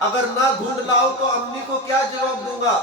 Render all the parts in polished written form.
اگر نہ ڈھونڈ لاؤ تو امی کو کیا جواب دوں گا؟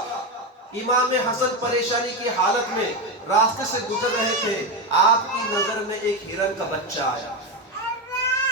امام حسن پریشانی کی حالت میں راستے سے گزر رہے تھے، آپ کی نظر میں ایک ہرن کا بچہ آیا۔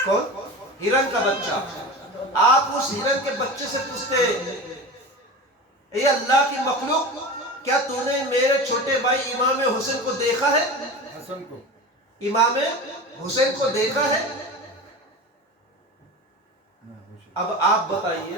کون؟ ہرن کا بچہ۔ آپ اس ہرن کے بچے سے پوچھتے، اے اللہ کی مخلوق، کیا تو نے میرے چھوٹے بھائی امام حسین کو دیکھا ہے؟ حسن کو امام حسین کو دیکھا ہے؟ اب آپ بتائیے،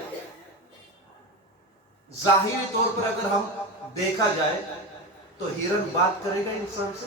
ظاہری طور پر اگر ہم دیکھا جائے تو ہرن بات کرے گا انسان سے؟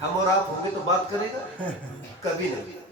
ہم اور آپ ہوں گے تو بات کرے گا؟ کبھی نہیں۔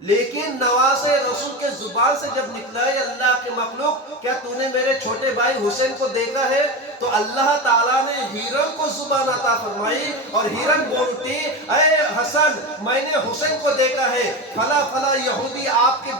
لیکن نواز رسول کے زبان سے جب نکلا ہے اللہ کے مخلوق، کیا تو نے میرے چھوٹے بھائی حسین کو دیکھا ہے؟ تو اللہ تعالیٰ نے ہرن کو زبان عطا فرمائی اور ہرن بولتی، اے حسن، میں نے حسین کو دیکھا ہے، فلاں فلاں یہودی آپ کے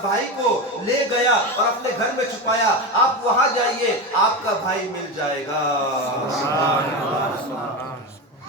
بھائی کو لے گیا اور اپنے گھر میں چھپایا، آپ وہاں جائیے، آپ کا بھائی مل جائے گا۔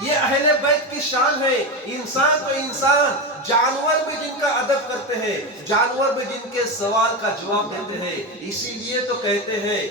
یہ اہل بیت کی شان ہے۔ انسان تو انسان، جانور بھی جن کا ادب کرتے ہیں، جانور بھی جن کے سوال کا جواب دیتے ہیں۔ اسی لیے تو کہتے ہیں،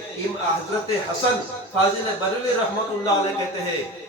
حضرت حسن فاضل بریلوی رحمت اللہ علیہ کہتے ہیں،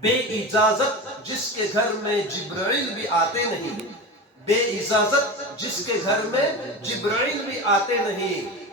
بے اجازت جس کے گھر میں جبرائیل بھی آتے نہیں، بے اجازت جس کے گھر میں جبرائیل بھی آتے نہیں،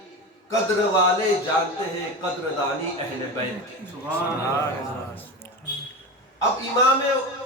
قدر والے جانتے ہیں قدردانی اہل بیت کی۔ اب امام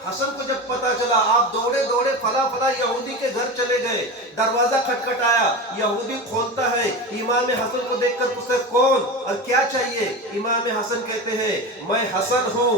حسن کو جب پتا چلا، آپ دوڑے دوڑے فلاں فلاں یہودی کے گھر چلے گئے، دروازہ کھٹکھٹایا، یہودی کھولتا ہے، امام حسن کو دیکھ کر پوچھتے، کون اور کیا چاہیے؟ امام حسن کہتے ہیں، میں حسن ہوں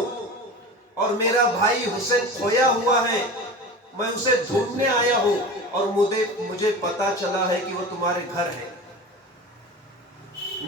اور میرا بھائی حسین کھویا ہوا ہے، میں اسے ڈھونڈنے آیا ہوں اور مجھے پتا چلا ہے کہ وہ تمہارے گھر ہے،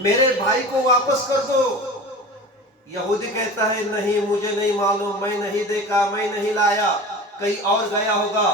میرے بھائی کو واپس کر دو۔ یہودی کہتا ہے، نہیں، مجھے نہیں معلوم، میں نہیں دیکھا، میں نہیں لایا، کہیں اور گیا ہوگا۔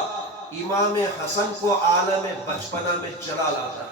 امام حسن کو عالم بچپنا میں چلا لاتا ہے۔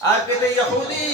آپ کہتے ہیں، یہودی،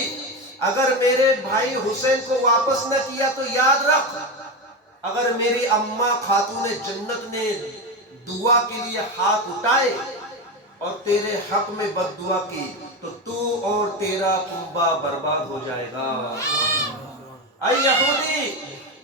اگر میرے بھائی حسین کو واپس نہ کیا تو یاد رکھ، اگر میری اماں خاتون جنت نے دعا کے لیے ہاتھ اٹھائے اور تیرے حق میں بد دعا کی تو تو اور تیرا کنبہ برباد ہو جائے گا۔ اے یہودی،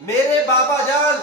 میرے بابا جان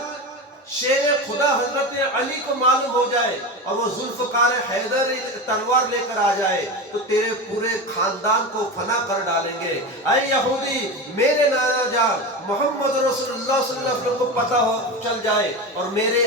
شیر خدا حضرت علی کو معلوم ہو جائے اور وہ ذوالفقار حیدر تلوار لے کر آ جائے تو تیرے پورے خاندان کو فنا کر ڈالیں گے۔ اے یہودی، میرے نانا جان محمد رسول اللہ صلی اللہ علیہ وسلم کو پتہ ہو چل جائے اور میرے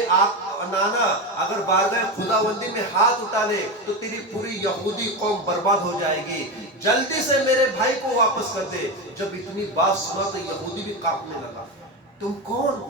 نانا اگر بارگاہ خداوندی میں ہاتھ اٹھا لے تو تیری پوری یہودی قوم برباد ہو جائے گی، جلدی سے میرے بھائی کو واپس کر دے۔ جب اتنی بات سنا تو یہودی بھی کانپنے لگا، تم کون؟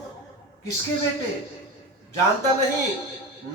کس کے بیٹے؟ جانتا نہیں،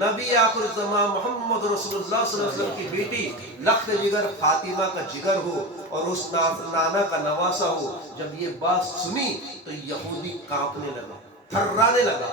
نبی آخر زمان محمد رسول اللہ صلی اللہ علیہ وسلم کی بیٹی لخت جگر فاطمہ کا جگر ہو اور اس نانا کا نواسا ہو۔ جب یہ بات سنی تو یہودی کانپنے لگا، تھرانے لگا،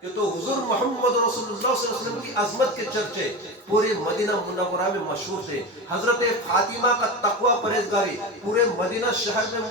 کہ تو حضور محمد رسول اللہ صلی اللہ علیہ وسلم کی عظمت کے چرچے پورے مدینہ منورہ میں مشہور تھے، حضرت فاطمہ کا تقوی پرہیزگاری پورے مدینہ شہر میں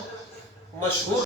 مشہور